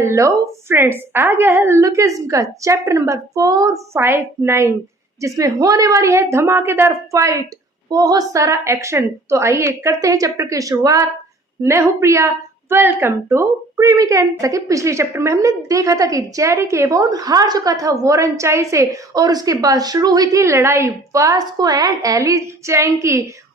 Hello friends, आ गया है lookism का चैप्टर नंबर 459 जिसमें होने वाली है धमाकेदार फाइट, बहुत सारा एक्शन। तो आइए करते हैं चैप्टर की शुरुआत। मैं हूं प्रिया, वेलकम टू प्रीमिकेन। जैसा कि पिछले चैप्टर में हमने देखा था कि जेरी केवोन हार चुका था वॉरेन चाई से और उसके बाद शुरू हुई थी लड़ाई वास्को एंड एली जैंग की।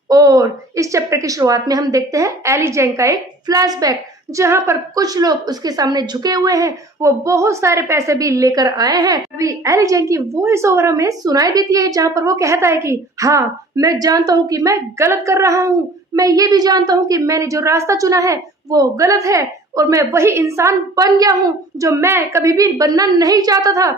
और इस चैप्टर की शुरुआत में हम देखते हैं एली जैंग का एक फ्लैशबैक जहां पर कुछ लोग उसके सामने झुके हुए हैं। वो बहुत सारे पैसे भी लेकर आए हैं। अभी एली जैंग की वॉइस ओवर हमें सुनाई देती है जहां पर वो कहता है कि हाँ, मैं जानता हूँ कि मैं गलत कर रहा हूँ। मैं ये भी जानता हूँ कि मैंने जो रास्ता चुना है वो गलत है और मैं वही इंसान बन गया हूँ जो मैं कभी भी बनना नहीं चाहता था,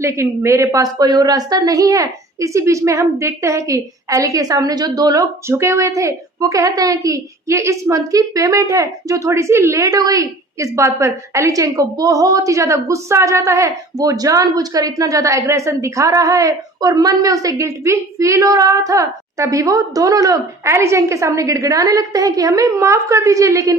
लेकिन मेरे पास कोई और रास्ता नहीं है। इसी बीच में हम देखते हैं कि एली के सामने जो दो लोग झुके हुए थे वो कहते हैं कि ये इस मंथ की पेमेंट है जो थोड़ी सी लेट हो गई। इस बात पर एली चैंग को बहुत ही ज्यादा गुस्सा आ जाता है। वो जानबूझकर इतना ज्यादा एग्रेशन दिखा रहा है और मन में उसे गिल्ट भी फील हो रहा था। तभी वो दोनों लोग एली चैंग के सामने गिड़गिड़ाने लगते हैं कि हमें माफ कर दीजिए, लेकिन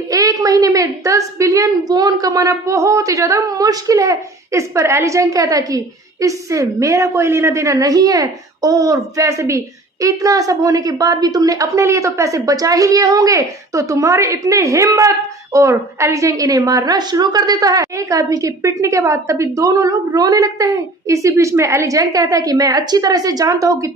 एक महीने में 10 बिलियन वॉन कमाना बहुत ही ज्यादा मुश्किल है। इस पर एली चैंग कहता है कि इससे मेरा कोई लेना देना नहीं है और वैसे भी इतना सब होने के बाद भी तुमने अपने लिए तो पैसे बचा ही लिए होंगे, तो तुम्हारे इतने हिम्मत। और एली जैंग इन्हें मारना शुरू कर देता है। एक आदमी के पिटने के बाद तभी दोनों लोग रोने लगते हैं। इसी बीच में एली जैंग कहता है कि मैं अच्छी तरह से जानता हूँ कि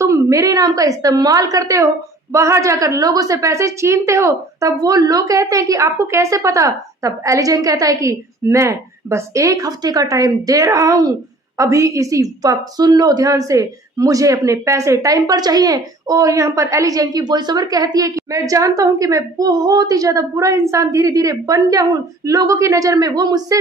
तुम मेरे नाम का इस्तेमाल करते हो, बाहर जाकर लोगों से पैसे छीनते हो। तब वो लोग कहते हैं कि आपको कैसे पता। तब एली जैंग कहता है कि मैं बस एक हफ्ते का टाइम दे रहा हूँ, अभी इसी वक्त सुन लो ध्यान से, मुझे अपने पैसे टाइम पर चाहिए। और यहाँ पर एली जैंग की वॉइस ओवर कहती है कि मैं जानता हूँ कि मैं बहुत ही ज्यादा बुरा इंसान धीरे धीरे बन गया हूँ। लोगों की नजर में वो मुझसे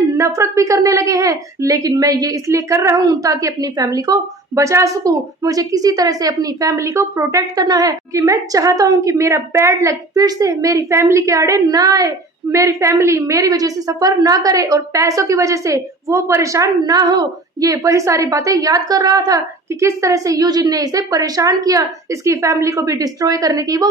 नफरत भी करने लगे हैं, लेकिन मैं ये इसलिए कर रहा हूँ ताकि अपनी फैमिली को बचा सकूं। मुझे किसी तरह से अपनी फैमिली को प्रोटेक्ट करना है क्योंकि मैं चाहता हूँ कि मेरा बैड लक फिर से मेरी फैमिली के आड़े ना आए, मेरी फैमिली मेरी वजह से सफर ना करे और पैसों की वजह से वो परेशान ना हो। ये वही सारी बातें याद कर रहा था कि किस तरह से यूजिन ने इसे परेशान किया, इसकी फैमिली को भी डिस्ट्रॉय करने की वो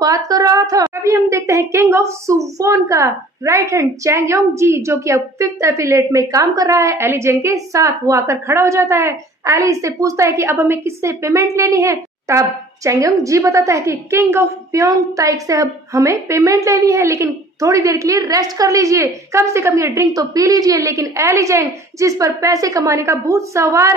बात कर रहा था। अभी हम देखते हैं किंग ऑफ सुवोन का राइट हैंड चैंग योंग जी, जो कि अब 5th एफिलिएट में काम कर रहा है एली जैंग के साथ। वो आकर खड़ा हो जाता है। एली इससे पूछता है कि अब हमें किससे पेमेंट लेनी है। तब चैंग योंग जी बताता है कि किंग ऑफ प्योंग ताइक से अब हमें पेमेंट लेनी है, लेकिन थोड़ी देर के लिए रेस्ट कर लीजिए, कम से कम ये ड्रिंक तो पी लीजिए। लेकिन एली जैंग, जिस पर पैसे कमाने का भूत सवार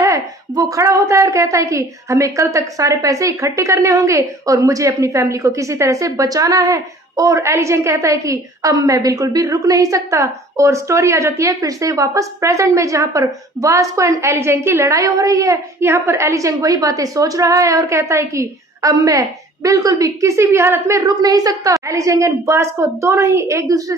है, वो खड़ा होता है और कहता है कि हमें कल तक सारे पैसे इकट्ठे करने होंगे और मुझे अपनी फैमिली को किसी तरह से बचाना है। और एली जैंग कहता है कि अब मैं बिल्कुल भी रुक नहीं सकता। और स्टोरी आ जाती है फिर से वापस प्रेजेंट में, जहां पर वास्को एंड एली जैंग की लड़ाई हो रही है। यहाँ पर एली जैंग वही बातें सोच रहा है और कहता है कि अब मैं बिल्कुल भी किसी भी हालत में रुक नहीं सकता। एली जैंग एंड वास्को दोनों ही एक दूसरे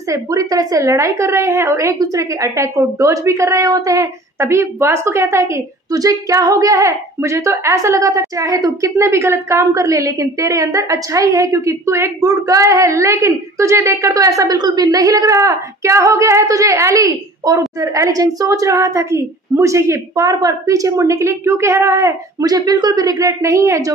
से बुरी तरह से लड़ाई कर रहे हैं और एक दूसरे के अटैक को डॉज भी कर रहे होते हैं। तभी वास्को कहता है कि तुझे क्या हो गया है, मुझे तो ऐसा लगा था चाहे तू कितने भी गलत काम कर ले लेकिन तेरे अंदर अच्छाई है क्योंकि तू एक गुड गाय है, लेकिन तुझे देखकर तो ऐसा बिल्कुल भी नहीं लग रहा। क्या हो गया है तुझे एली। और उधर एली जैंग सोच रहा था कि मुझे ये बार बार पीछे मुड़ने के लिए क्यों कह रहा है। मुझे बिल्कुल भी रिग्रेट नहीं है जो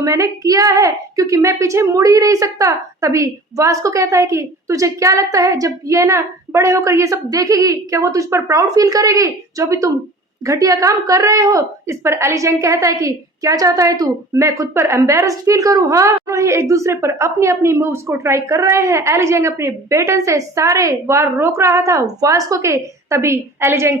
मैंने किया है क्योंकि मैं पीछे मुड़ ही नहीं सकता। तभी वास्को कहता है कि तुझे क्या लगता है जब ये ना बड़े होकर ये सब देखेगी, क्या वो तुझ पर प्राउड फील करेगी जो भी तुम घटिया काम कर रहे हो। इस पर एली जैंग कहता है कि क्या चाहता है तू, मैं खुद पर एम्बेरस्ड फील करूं। हाँ, दोनों ही एक दूसरे पर अपनी अपनी मूव्स को ट्राई कर रहे हैं। एली जैंग अपने बेटन से सारे वार रोक रहा था वास्को के। तभी एली जैंग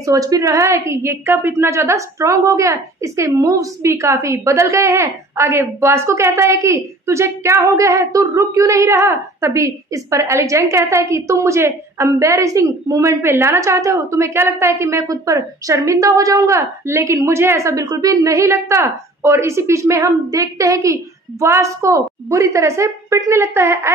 सोच भी रहा है कि ये कब इतना ज्यादा स्ट्रांग हो गया, इसके मूव्स भी काफी बदल गए हैं। आगे वास्को कहता है कि तुझे क्या हो गया है, तू रुक क्यों नहीं रहा। तभी इस पर एली जैंग कहता है कि तुम मुझे एम्बेरसिंग मोमेंट पे लाना चाहते हो, तुम्हें क्या लगता है कि मैं खुद पर शर्मिंदा हो जाऊंगा, लेकिन मुझे ऐसा बिल्कुल भी नहीं लगता। और इसी बीच में हम देखते हैं कि वास्को बुरी तरह से पिटने लगता है।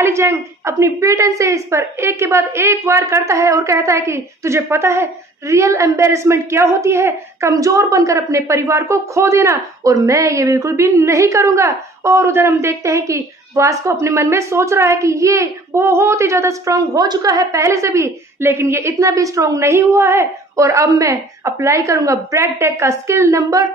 एली जैंग अपनी बेटन से इस पर एक के बाद एक वार करता है और कहता है कि तुझे पता है रियल एम्बेरसमेंट क्या होती है, कमजोर बनकर अपने परिवार को खो देना, और मैं ये बिल्कुल भी नहीं करूंगा। और उधर हम देखते हैं कि वास्को अपने मन में सोच रहा है कि ये बहुत ही ज्यादा स्ट्रांग हो चुका है पहले से भी, लेकिन ये इतना भी स्ट्रांग नहीं हुआ है। और अब मैं अप्लाई करूंगा ब्रेक डेक का स्किल नंबर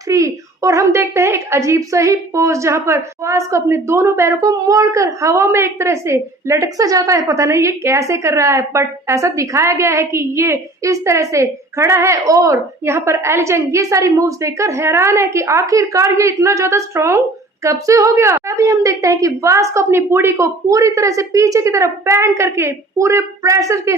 3। और हम देखते हैं एक अजीब सा ही पोज जहां पर वास्को अपने दोनों पैरों को मोड़कर हवा में एक तरह से लटक सा जाता है। पता नहीं ये कैसे कर रहा है, बट ऐसा दिखाया गया है कि ये इस तरह से खड़ा है। और यहाँ पर एलिजेंग ये सारी मूव्स देखकर हैरान है कि आखिरकार ये इतना ज्यादा स्ट्रांग कब से हो गया। अभी हम देखते हैं कि वास्को अपनी बॉडी को पूरी तरह से पीछे की तरफ बैंड करके पूरे प्रेशर के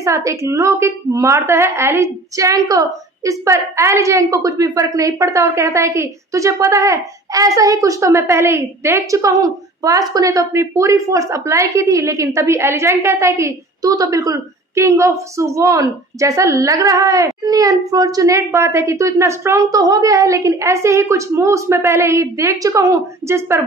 साथ एक लो किक मारता है एलिजेंग को। इस पर एलिजेंग को कुछ भी फर्क नहीं पड़ता और कहता है कि तुझे पता है, ऐसा ही कुछ तो मैं पहले ही देख चुका हूँ। वास्को ने तो अपनी पूरी फोर्स अप्लाई की थी, लेकिन तभी एलिजेंग कहता है कि तू तो बिल्कुल किंग ऑफ सुवॉन जैसा लग रहा है। इतनी अनफॉर्चुनेट बात है कि तू इतना स्ट्रांग तो हो गया है, लेकिन ऐसे ही कुछ मूव्स मैं पहले ही देख चुका हूँ। जिस पर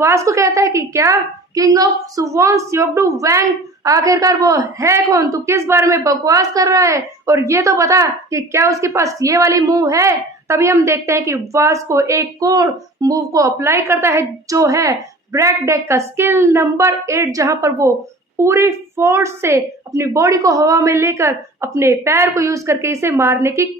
वास्को कहता है कि क्या किंग ऑफ सुवॉन सियोग्डू वैंग, आखिरकार वो है कौन? तू किस बारे में बकवास कर रहा है? और ये तो बता कि क्या उसके पास ये वाली मूव है। तभी हम देखते हैं कि वास्को एक और मूव को अप्लाई करता है जो है ब्रेक डेक का स्किल नंबर 8, जहां पर वो पूरी फोर्स से अपनी बॉडी को हवा में लेकर अपने पैर को यूज करके इसे मारने की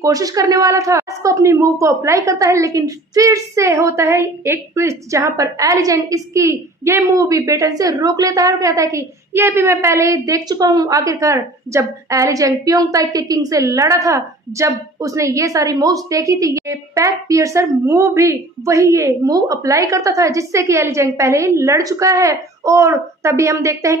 कोशिश करने वाला था। इसको अपनी मूव को अप्लाई करता है, लेकिन फिर से होता है एक ट्विस्ट जहां पर एलिजेंग इसकी ये मूव भी बेटन से रोक लेता है और कहता है कि ये भी मैं पहले ही देख चुका हूँ। आखिरकार जब एलिजेंग पियोंग ताई के किंग से लड़ा था, जब उसने ये सारी मूव्स देखी थी, ये पैक पियर्सर मूव भी वही ये मूव अप्लाई करता था जिससे कि एलिजेंग पहले ही लड़ चुका है। और तभी हम देखते हैं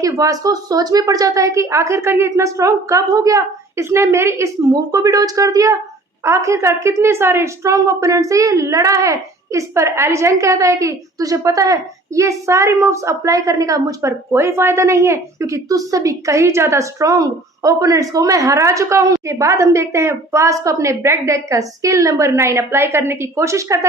कि वास्को सोच में पड़ जाता है कि आखिरकार ये इतना स्ट्रांग कब हो गया, इसने मेरी इस मूव को भी डॉज कर दिया। आखिरकार कितने सारे स्ट्रांग ओपोनेंट से ये लड़ा है। इस पर एलिजेंग कहता है कि तुझे पता है, ये सारी मूव्स अप्लाई करने का मुझ पर कोई फायदा नहीं है, क्योंकि तुझसे भी कहीं ज्यादा स्ट्रांग ओपोनेंट्स को मैं हरा चुका हूँ। के बाद हम देखते हैं वास्को अपने ब्रेक डेक का स्किल नंबर 9 अप्लाई करने की कोशिश करता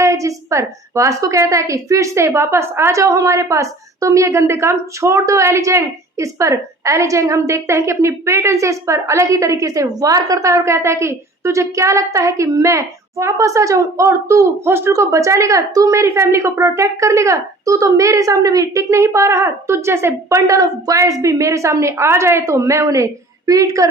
है, जिस पर वास्को कहता है कि फिर से वापस आ जाओ हमारे पास, तुम ये गंदे काम छोड़ दो एलिजेंग। इस पर एलिजेंग हम देखते हैं कि अपनी पेटन से इस पर अलग ही तरीके से वार करता है और कहता है कि तुझे क्या लगता है कि मैं वापस आ जाऊं और तू हॉस्टल को बचा लेगा, तू मेरी फैमिली को प्रोटेक्ट कर लेगा? तू तो मेरे सामने भी टिक नहीं पा रहा। तुझ जैसे बंडल ऑफ बॉयज भी मेरे सामने आ जाए तो मैं उन्हें पीट कर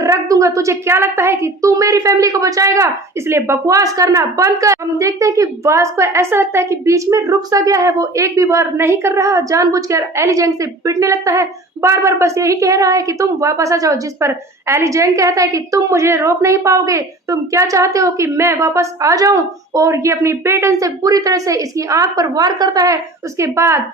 रख दूंगा। तुझे क्या लगता है कि तू मेरी फैमिली को बचाएगा? इसलिए बकवास करना बंद कर। हम देखते हैं कि वास्को ऐसा लगता है कि बीच में रुक सा गया है, वो एक भी बार नहीं कर रहा, जानबूझकर एलिजेंग से पिटने लगता है, बार बार बस यही कह रहा है कि तुम वापस आ जाओ। जिस पर एलिजेंग कहता है कि तुम मुझे रोक नहीं पाओगे, तुम क्या चाहते हो कि मैं वापस आ जाऊं? और ये अपनी बेटन से पूरी तरह से इसकी आंख पर वार करता है। उसके बाद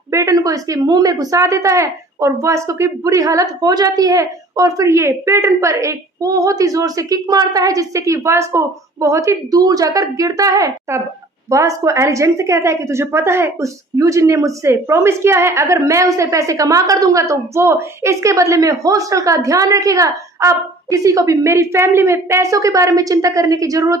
बेटन को इसके मुंह में घुसा देता है और वास्को की बुरी हालत हो जाती है। और फिर ये बेटन पर एक बहुत ही जोर से किक मारता है, जिससे कि वास्को बहुत ही दूर जाकर गिरता है। तब वास्को एलिजेंग से कहता है कि तुझे पता है, उस यूजिन ने मुझसे प्रॉमिस किया है, अगर मैं उसे पैसे कमा कर दूंगा तो वो इसके बदले में हॉस्टल का ध्यान रखेगा। अब किसी को भी मेरी फैमिली में पैसों के बारे में चिंता करने की जरूरत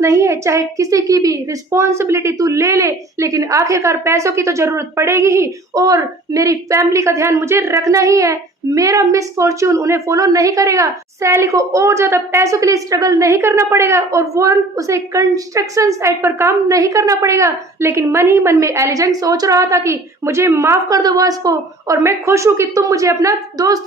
नहीं है, चाहे किसी की भी रिस्पॉन्सिबिलिटी तू ले ले, लेकिन आखिरकार पैसों की तो जरूरत पड़ेगी ही और मेरी फैमिली का ध्यान मुझे रखना ही है। मेरा मिस फॉर्च्यून उन्हें फॉलो नहीं करेगा, सैली को और ज्यादा पैसों के लिए स्ट्रगल नहीं करना पड़ेगा और वॉरेन उसे कंस्ट्रक्शन साइट पर काम नहीं करना पड़ेगा। लेकिन मन ही मन में एलिजेंग सोच रहा था कि मुझे माफ कर दो वास्को, और मैं खुश हूँ कि तुम मुझे अपना दोस्त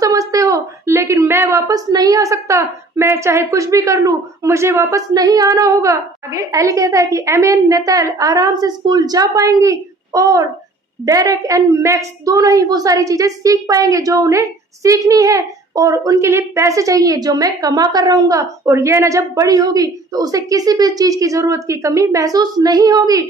समझते हो, लेकिन मैं वापस नहीं आ सकता। मैं चाहे कुछ भी कर लूं, मुझे वापस नहीं आना होगा। आगे एली कहता है कि एमी एंड नेथल आराम से स्कूल जा पाएंगी और डेरेक एंड मैक्स दोनों ही वो सारी चीजें सीख पाएंगे जो उन्हें सीखनी है, और उनके लिए पैसे चाहिए जो मैं कमा कर रहूंगा। और यह ना जब बड़ी होगी तो उसे किसी भी चीज की जरूरत की कमी महसूस नहीं होगी,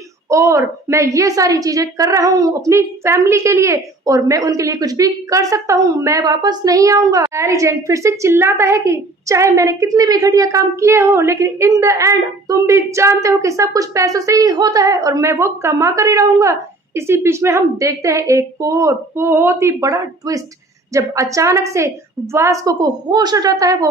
और मैं ये सारी चीजें कर रहा हूँ अपनी फैमिली के लिए, और मैं उनके लिए कुछ भी कर सकता हूँ, मैं वापस नहीं आऊंगा। एलिजेंग फिर से चिल्लाता है कि चाहे मैंने कितने भी घटिया काम किए हो, लेकिन इन द एंड तुम भी जानते हो कि सब कुछ पैसों से ही होता है और मैं वो कमा कर ही रहूंगा। इसी बीच में हम देखते हैं एक और बहुत ही बड़ा ट्विस्ट, जब अचानक से वास्को को होश हो जाता है, वो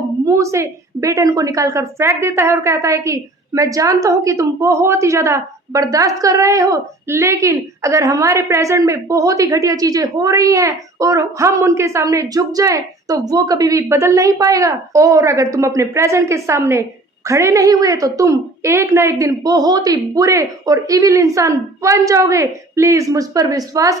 मुंह से बेटन को निकालकर फेंक देता है और कहता है कि मैं जानता हूं कि तुम बहुत ही ज्यादा बर्दाश्त कर रहे हो, लेकिन अगर हमारे प्रेजेंट में बहुत ही घटिया चीजें हो रही हैं और हम उनके सामने झुक जाएं तो वो कभी भी बदल नहीं पाएगा, और अगर तुम अपने प्रेजेंट के सामने खड़े नहीं हुए तो तुम एक ना एक दिन बहुत ही बुरे और इविल इंसान बन जाओगे। प्लीज मुझ पर विश्वास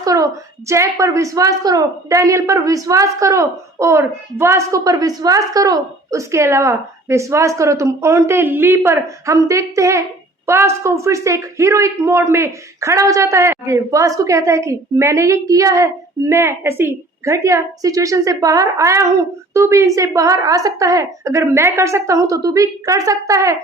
करो, जैक पर विश्वास करो, डैनियल पर विश्वास करो और वास्को पर विश्वास करो। उसके अलावा विश्वास करो तुम ओंटे ली पर। हम देखते हैं वास्को फिर से एक हीरोइक मोड में खड़ा हो जाता है। आगे वास्को कहता है कि मैंने ये किया है, मैं ऐसी घटिया सिचुएशन से बाहर आया हूँ, तू भी इनसे बाहर आ सकता है। अगर मैं कर सकता हूँ तो तू भी कर सकता है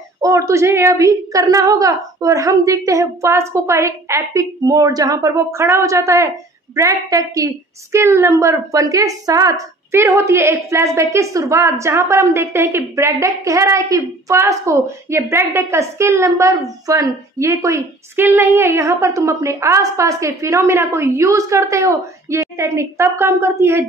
और तुझे यह भी करना होगा। और हम देखते हैं वास्को का एक एपिक मोड जहां पर वो खड़ा हो जाता है ब्रैक टेक की स्किल नंबर 1 के साथ। फिर होती है एक फ्लैशबैक की शुरुआत जहां पर हम देखते हैं कि ब्रैक डेक कह रहा है कि वास्को ये ब्रैक डेक का स्किल नंबर 1 ये कोई स्किल नहीं है, यहाँ पर तुम अपने आसपास के फिनोमिना को यूज करते हो। ये टेक्निक तब काम करती है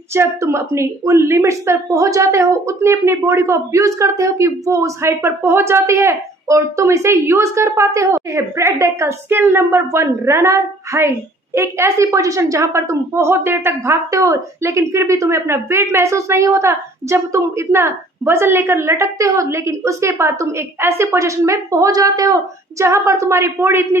जब तुम अपनी उन लिमिट्स पर पहुंच जाते हो, उतनी अपनी बॉडी को अब्यूज करते हो कि वो उस हाइट पर पहुंच जाती है और तुम इसे यूज कर पाते हो। यह ब्रैक डेक का स्किल नंबर 1 रनर हाई, एक ऐसी पोजीशन जहां पर तुम बहुत देर तक भागते हो लेकिन फिर भी तुम्हें अपना वेट महसूस नहीं होता। जब तुम इतना वजन लेकर लटकते हो लेकिन उसके बाद तुम एक ऐसी पोजीशन में पहुंच जाते हो जहां पर तुम्हारी बॉडी इतनी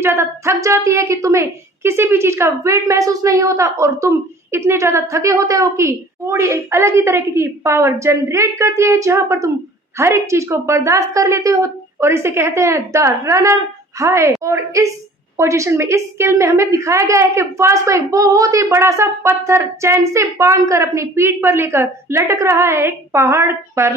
ज्यादा थक जाती है कि तुम्हें किसी भी चीज का वेट महसूस नहीं होता और तुम इतने ज्यादा थके होते हो कि बॉडी एक अलग ही तरह की पावर जनरेट करती है जहां पर तुम हर एक चीज को बर्दाश्त कर लेते हो और इसे कहते हैं द रनर हाई। और इस पोजीशन में, इस स्किल में हमें दिखाया गया है कि वास्को एक बहुत ही बड़ा सा पत्थर चैन से बांधकर अपनी पीठ पर लेकर लटक रहा है एक पहाड़ पर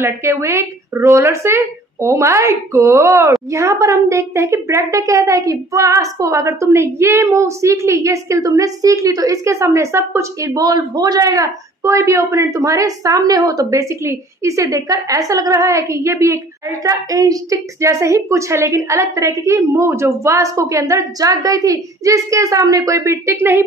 लटके हुए एक रोलर से। Oh my God! यहाँ पर हम देखते हैं कि ब्रैक डेक कहता है कि वास्को अगर तुमने ये मूव सीख ली, ये स्किल तुमने सीख ली तो इसके सामने सब कुछ इवॉल्व हो जाएगा। कोई भी ओपोनेंट तुम्हारे सामने हो तो बेसिकली इसे देखकर ऐसा लग रहा है कि ये भी एक अल्ट्रा इंस्टिंक्ट जैसे ही कुछ है लेकिन अलग तरह की मूव जो वास्को के अंदर जाग गई थी जिसके सामने कोई भी टिक नहीं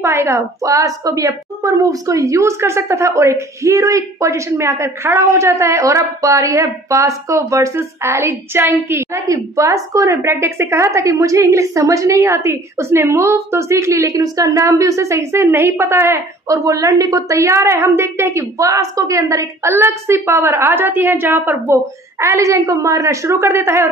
पाएगा। वास्को भी अब सुपर मूव्स को यूज कर सकता था और एक हीरोइक पोजीशन में आकर खड़ा हो जाता है। और अब बारी है वास्को वर्सेस एली जैंग की। हालांकि वास्को ने ब्रैक डेक से कहा था कि मुझे इंग्लिश समझ नहीं आती, उसने मूव तो सीख ली लेकिन उसका नाम भी उसे सही से नहीं पता है और वो लड़ने को तैयार है। हम देखते हैं कि वास्को के अंदर एक अलग सी पावर आ जाती है जहां पर वो एली जैंग को मारना शुरू कर देता है और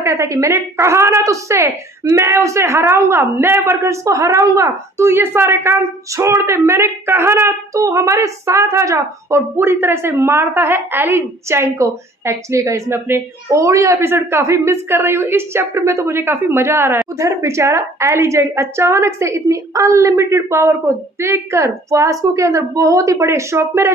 कहता है कि मैंने कहा ना तुझसे, मैं उसे हराऊंगा, मैं वर्कर्स को हराऊंगा, तू ये सारे काम छोड़ दे, मैंने कहा ना, तू हमारे साथ आ जा। और पूरी तरह से मारता है एली जैंग को। एक्चुअली गाइस मैं अपने ऑडियो एपिसोड काफी मिस कर रही हूँ, इस चैप्टर में तो मुझे काफी मजा आ रहा है। उधर बेचारा एली जैंग अचानक से इतनी अनलिमिटेड पावर को देखकर वास्को के अंदर बहुत ही बड़े शॉक में रह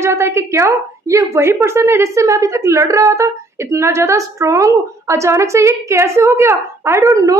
जाता है कि क्या ये वही पर्सन है जिससे मैं अभी तक लड़ रहा था, इतना ज्यादा स्ट्रॉन्ग अचानक से ये कैसे हो गया? आई डोंट नो,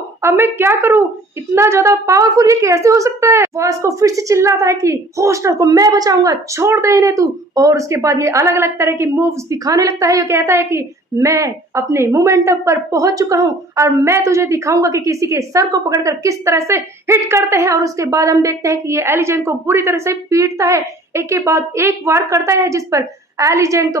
अब मैं क्या करूं, इतना ज्यादा पावरफुल ये कैसे हो सकता है? वास्को फिर से चिल्लाता है कि होस्टल को मैं बचाऊंगा, छोड़ दे इन्हें तू। और उसके बाद ये अलग अलग तरह की मूव्स दिखाने लगता है। ये कहता है कि मैं अपने मोमेंटम पर पहुंच चुका हूं और मैं तुझे दिखाऊंगा कि किसी के सर को पकड़कर किस तरह से हिट करते हैं। और उसके बाद हम देखते हैं कि ये एली जैंग को बुरी तरह से पीटता है, एक के बाद एक वार करता है जिस पर एली जैंग तो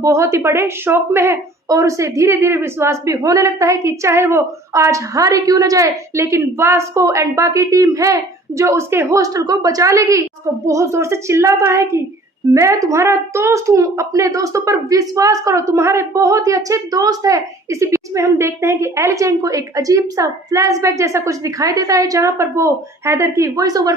बहुत ही बड़े शौक में है और उसे धीरे धीरे विश्वास भी होने लगता है कि चाहे वो आज हारे क्यों न जाए लेकिन वास्को एंड बाकी टीम है जो उसके हॉस्टल को बचा लेगी। उसको बहुत जोर से चिल्लाता है कि मैं तुम्हारा दोस्त हूँ, अपने दोस्तों पर विश्वास करो, तुम्हारे बहुत ही अच्छे दोस्त है। इसी बीच में हम देखते हैं कि एली जैंग को एक अजीब सा फ्लैशबैक जैसा कुछ दिखाई देता है जहां पर वो हैदर की वॉइस ओवर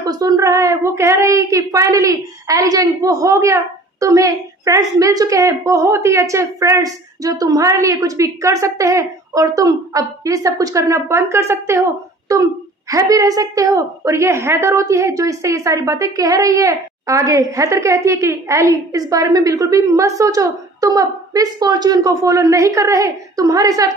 को सुन रहा है। वो कह रही है कि फाइनली एली जैंग वो हो गया, तुम्हें फ्रेंड्स मिल चुके हैं, बहुत ही अच्छे फ्रेंड्स जो तुम्हारे लिए कुछ भी कर सकते हैं और तुम अब ये सब कुछ करना बंद कर सकते हो, तुम हैप्पी रह सकते हो। और ये हैदर होती है जो इससे ये सारी बातें कह रही है। आगे हैदर कहती है कि एली इस बारे में बिल्कुल भी मत सोचो, तुम अब मिस फॉर्च्यून को फॉलो नहीं कर रहे, तुम्हारे साथ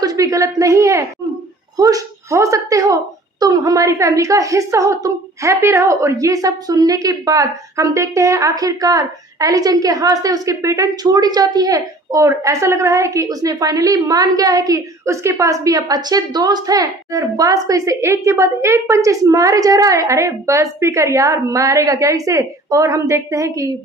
कुछ भी गलत नहीं है, तुम खुश हो सकते हो, तुम हमारी फैमिली का हिस्सा हो, तुम हैप्पी रहो। और ये सब सुनने के बाद हम देखते हैं आखिरकार एली जैंग के हाथ से उसकी पेटर्न छूट ही जाती है और ऐसा लग रहा है कि उसने फाइनली मान गया है कि उसके पास भी अब अच्छे दोस्त हैं। अगर बास को इसे एक के बाद एक पंचेस मारे जा रहा है, अरे बस भी कर यार, मारेगा क्या इसे? और हम देखते हैं कि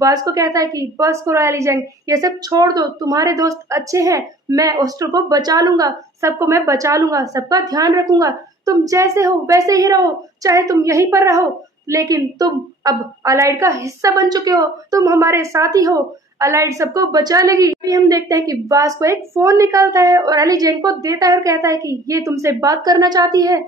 बास को कहता है कि बस करो एली जैंग, ये सब छोड़ दो, तुम्हारे दोस्त अच्छे हैं, मैं हॉस्टल को बचा लूंगा, सबको मैं बचा लूंगा, सबका ध्यान रखूंगा, तुम जैसे हो वैसे ही रहो, चाहे तुम यहीं पर रहो, लेकिन तुम अब अलाइड का हिस्सा बन चुके हो, तुम हमारे साथी हो। अलाइड सबको बचा लेगी। अभी हम देखते हैं कि वास्को एक फोन निकालता है और एली जेंग को देता है और कहता है कि ये तुमसे बात करना चाहती है।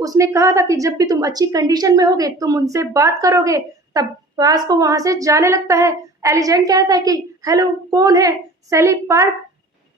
उसने कहा था कि जब भी तुम अच्छी कंडीशन में होगे तुम उनसे बात करोगे। तब वास्को वहां से जाने लगता है। एली जेंग कहता है कि हेलो, कौन है? सैली पार्क,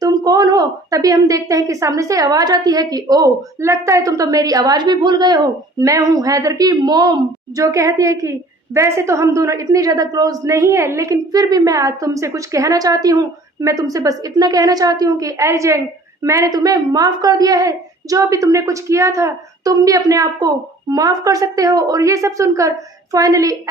तुम कौन हो? तभी हम देखते हैं कि सामने से आवाज आती है कि ओ, लगता है तुम तो मेरी आवाज भी भूल गए हो। मैं हूँ हैदर की मोम, जो कहती है कि वैसे तो हम दोनों इतनी ज्यादा क्लोज नहीं है, लेकिन फिर भी मैं आज तुमसे कुछ कहना चाहती हूँ। मैं तुमसे बस इतना कहना चाहती हूँ कि एलिजेंग, मैंने तुम्हें माफ कर दिया है। जो भी तुमने कुछ किया था, तुम भी अपने आप को माफ कर सकते हो। और ये सब सुनकर फाइनली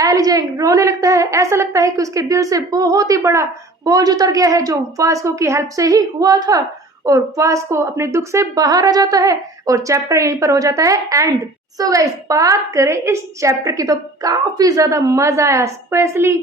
एलिजेंग रोने लगता है। ऐसा लगता है कि उसके दिल से बहुत ही बड़ा बोझ उतर गया है, जो वास्को की हेल्प से ही हुआ था। और वास्को अपने दुख से बाहर आ जाता है और चैप्टर यहीं पर हो जाता है एंड। सो गाइस, बात करें इस चैप्टर की तो काफी ज्यादा मजा आया, स्पेशली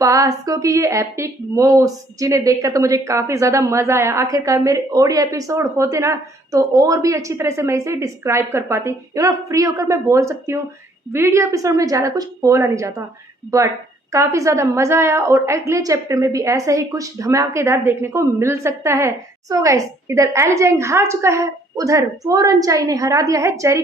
वास्को की ये एपिक मोव्स जिन्हें देखकर तो मुझे काफी ज्यादा मजा आया। आखिरकार मेरे ऑडियो एपिसोड होते ना तो और भी अच्छी तरह से मैं इसे डिस्क्राइब कर पाती, फ्री होकर मैं बोल सकती हूँ। वीडियो एपिसोड में ज्यादा कुछ बोला नहीं जाता, बट काफी ज्यादा मजा आया और अगले चैप्टर में भी ऐसा ही कुछ धमाकेदार देखने को मिल सकता है। सो गाइस, इधर एलिजेंग हार चुका है, उधर फोरन चाई ने हरा दिया है जेरी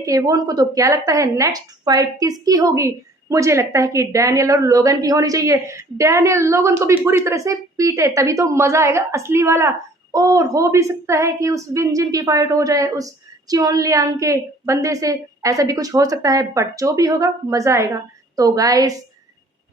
केवोन को। तो क्या लगता है नेक्स्ट फाइट किसकी होगी? मुझे लगता है कि डैनियल और लोगन की होनी चाहिए। डैनियल लोगन को भी बुरी तरह से पीटे, तभी तो मजा आएगा असली वाला। और हो भी सकता है कि उस विंजिन की फाइट हो जाए उस चियोन लियांग के बंदे से, ऐसा भी कुछ हो सकता है। बट जो भी होगा मजा आएगा। तो guys,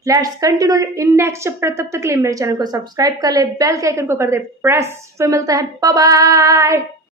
let's continue in next chapter. तब तक के लिए मेरे चैनल को सब्सक्राइब कर ले, बेल के आइकन को कर दे प्रेस। फिर मिलता है, बाय बाय।